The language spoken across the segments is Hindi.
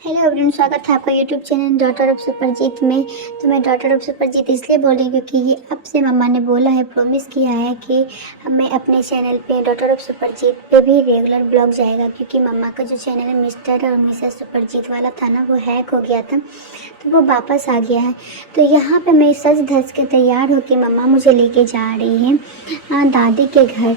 हेलो एवरीवन, स्वागत है आपका यूट्यूब चैनल डॉटर ऑफ सुपरजीत में। तो मैं डॉटर ऑफ सुपरजीत इसलिए बोल रही हूँ क्योंकि ये अब से मम्मा ने बोला है, प्रॉमिस किया है कि मैं अपने चैनल पे डॉटर ऑफ सुपरजीत पे भी रेगुलर ब्लॉग जाएगा। क्योंकि मम्मा का जो चैनल है मिस्टर और मिसेस सुपरजीत वाला था ना, वो हैक हो गया था, तो वो वापस आ गया है। तो यहाँ पर मैं सज धज के तैयार होकर मम्मा मुझे लेके जा रही है दादी के घर,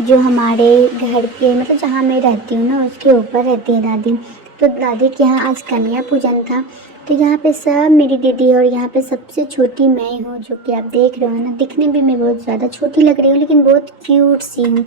जो हमारे घर के मतलब जहाँ मैं रहती हूँ ना उसके ऊपर रहती है दादी। तो दादी के यहाँ आज कन्या पूजन था। तो यहाँ पे सब मेरी दीदी और यहाँ पे सबसे छोटी मैं हूँ, जो कि आप देख रहे हो ना। दिखने भी मैं बहुत ज़्यादा छोटी लग रही हूँ लेकिन बहुत क्यूट सी हूँ।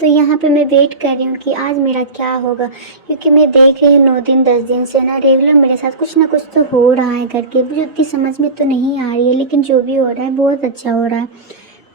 तो यहाँ पे मैं वेट कर रही हूँ कि आज मेरा क्या होगा, क्योंकि मैं देख रही हूँ 9 दिन 10 दिन से ना रेगुलर मेरे साथ कुछ ना कुछ तो हो रहा है करके। मुझे उतनी समझ में तो नहीं आ रही है, लेकिन जो भी हो रहा है बहुत अच्छा हो रहा है।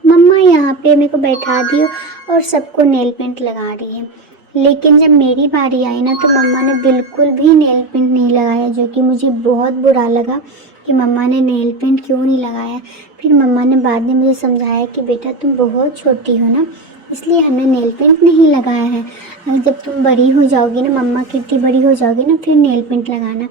मम्मा यहाँ पे मेरे को बैठा दी और सबको नेल पेंट लगा रही है। लेकिन जब मेरी बारी आई ना, तो मम्मा ने बिल्कुल भी नेल पेंट नहीं लगाया, जो कि मुझे बहुत बुरा लगा कि मम्मा ने नेल पेंट क्यों नहीं लगाया। फिर मम्मा ने बाद में मुझे समझाया कि बेटा तुम बहुत छोटी हो ना, इसलिए हमने नेल पेंट नहीं लगाया है। जब तुम बड़ी हो जाओगी ना, मम्मा कितनी बड़ी हो जाओगी ना, फिर नेल पेंट लगाना।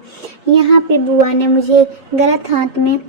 यहाँ पे बुआ ने मुझे गलत हाथ में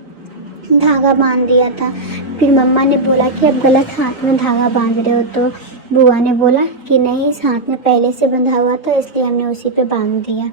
धागा बांध दिया था। फिर मम्मा ने बोला कि अब गलत हाथ में धागा बांध रहे हो, तो बुआ ने बोला कि नहीं, इस हाथ में पहले से बंधा हुआ था इसलिए हमने उसी पे बांध दिया।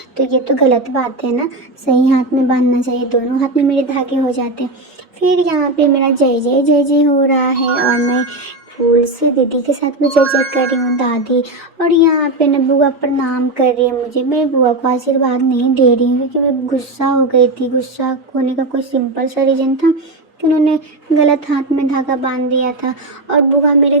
तो ये तो गलत बात है ना, सही हाथ में बांधना चाहिए। दोनों हाथ में मेरे धागे हो जाते हैं। फिर यहाँ पे मेरा जय जय जय जय हो रहा है और मैं फूल से दीदी के साथ में जय जय कर रही हूँ दादी। और यहाँ पे ना बुआ प्रणाम कर रही है मुझे। मैं बुआ को आशीर्वाद नहीं दे रही हूँ क्योंकि मैं गुस्सा हो गई थी। गुस्सा होने का कोई सिंपल सा रीज़न था कि उन्होंने गलत हाथ में धागा बांध दिया था। और बुआ मेरे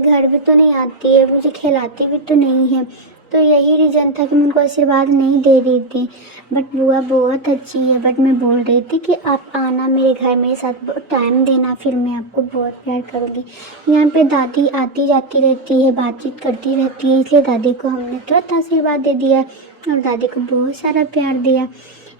घर भी तो नहीं आती है, मुझे खिलाती भी तो नहीं है, तो यही रीज़न था कि मैं उनको आशीर्वाद नहीं दे रही थी। बट बुआ बहुत अच्छी है। बट मैं बोल रही थी कि आप आना मेरे घर, मेरे साथ टाइम देना, फिर मैं आपको बहुत प्यार करूँगी। यहाँ पे दादी आती जाती रहती है, बातचीत करती रहती है, इसलिए दादी को हमने तुरंत आशीर्वाद दे दिया और दादी को बहुत सारा प्यार दिया।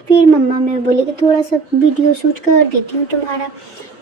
फिर मम्मा मैं बोली कि थोड़ा सा वीडियो शूट कर देती हूँ तुम्हारा।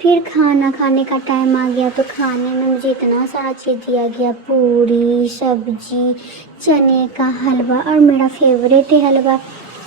फिर खाना खाने का टाइम आ गया, तो खाने में मुझे इतना सारा चीज़ दिया गया, पूरी सब्जी, चने का हलवा, और मेरा फेवरेट है हलवा।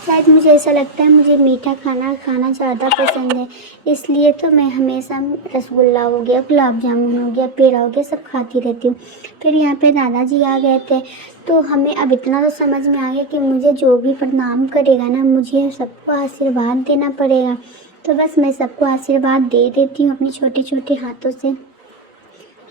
शायद मुझे ऐसा लगता है मुझे मीठा खाना खाना ज़्यादा पसंद है, इसलिए तो मैं हमेशा रसगुल्ला हो गया, गुलाब जामुन हो गया, पेड़ा हो गया, सब खाती रहती हूँ। फिर यहाँ पे दादाजी आ गए थे, तो हमें अब इतना तो समझ में आ गया कि मुझे जो भी प्रणाम करेगा ना, मुझे सबको आशीर्वाद देना पड़ेगा। तो बस मैं सबको आशीर्वाद दे देती हूँ अपने छोटे छोटे हाथों से।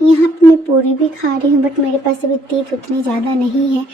यहाँ पे मैं पूरी भी खा रही हूँ, बट मेरे पास अभी तीत उतनी ज़्यादा नहीं है,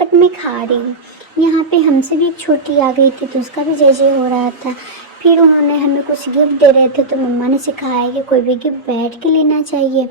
बट मैं खा रही हूँ। यहाँ पे हमसे भी एक छोटी आ गई थी, तो उसका भी जय जय हो रहा था। फिर उन्होंने हमें कुछ गिफ्ट दे रहे थे, तो मम्मा ने सिखाया कि कोई भी गिफ्ट बैठ के लेना चाहिए।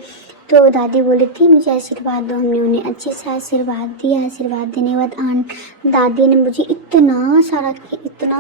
तो दादी बोली थी मुझे आशीर्वाद दो, हमने उन्हें अच्छे से आशीर्वाद दिया। आशीर्वाद देने के बाद दादी ने मुझे इतना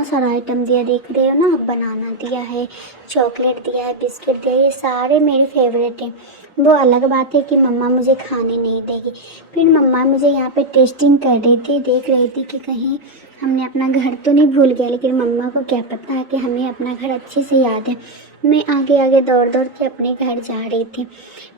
सारा आइटम दिया। देख रहे हो ना, बनाना दिया है, चॉकलेट दिया है, बिस्किट दिया है, ये सारे मेरे फेवरेट हैं। वो अलग बात है कि मम्मा मुझे खाने नहीं देगी। फिर मम्मा मुझे यहाँ पे टेस्टिंग कर रही थी, देख रही थी कि कहीं हमने अपना घर तो नहीं भूल गया। लेकिन मम्मा को क्या पता है कि हमें अपना घर अच्छे से याद है। मैं आगे आगे दौड़ दौड़ के अपने घर जा रही थी।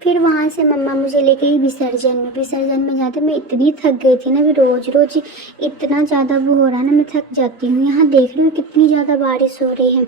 फिर वहाँ से मम्मा मुझे ले गई विसर्जन में। विसर्जन में जाते मैं इतनी थक गई थी ना, भी रोज़ रोज़ इतना ज़्यादा वो हो रहा है ना, मैं थक जाती हूँ। यहाँ देख रही हूँ कितनी ज़्यादा बारिश हो रही है,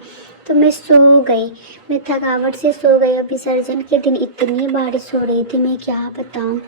तो मैं सो गई। मैं थकावट से सो गई और विसर्जन के दिन इतनी बारिश हो रही थी, मैं क्या बताऊँ।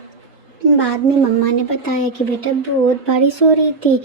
बाद में मम्मा ने बताया कि बेटा बहुत बारिश हो रही थी,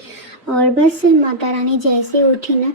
और बस माता रानी जैसे उठी ना,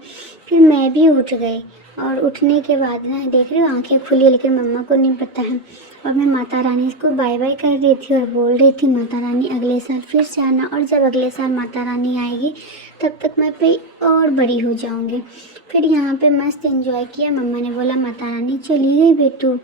फिर मैं भी उठ गई। और उठने के बाद ना देख रही हूँ आंखें खुली, लेकिन मम्मा को नहीं पता है। और मैं माता रानी को बाय बाय कर रही थी और बोल रही थी माता रानी अगले साल फिर से आना, और जब अगले साल माता रानी आएगी तब तक मैं पे और बड़ी हो जाऊँगी। फिर यहाँ पे मस्त एंजॉय किया। मम्मा ने बोला माता रानी चली गई बेटू।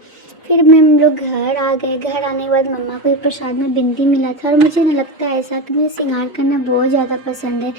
फिर मैं हम लोग घर आ गए। घर आने के बाद मम्मा को एक प्रसाद में बिंदी मिला था, और मुझे नहीं लगता ऐसा कि मुझे श्रृंगार करना बहुत ज़्यादा पसंद है,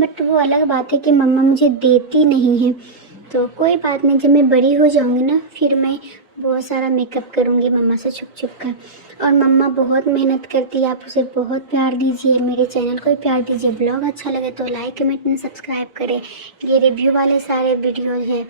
बट वो अलग बात है कि मम्मा मुझे देती नहीं है। तो कोई बात नहीं, जब मैं बड़ी हो जाऊँगी ना, फिर मैं बहुत सारा मेकअप करूँगी मम्मा से छुप छुप कर। और मम्मा बहुत मेहनत करती है, आप उसे बहुत प्यार दीजिए, मेरे चैनल को भी प्यार दीजिए। ब्लॉग अच्छा लगे तो लाइक कमेंट एंड सब्सक्राइब करें। ये रिव्यू वाले सारे वीडियोज़ हैं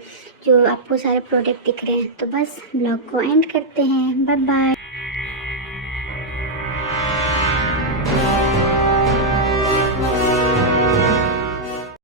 जो आपको सारे प्रोडक्ट दिख रहे हैं। तो बस ब्लॉग को एंड करते हैं। Bye bye.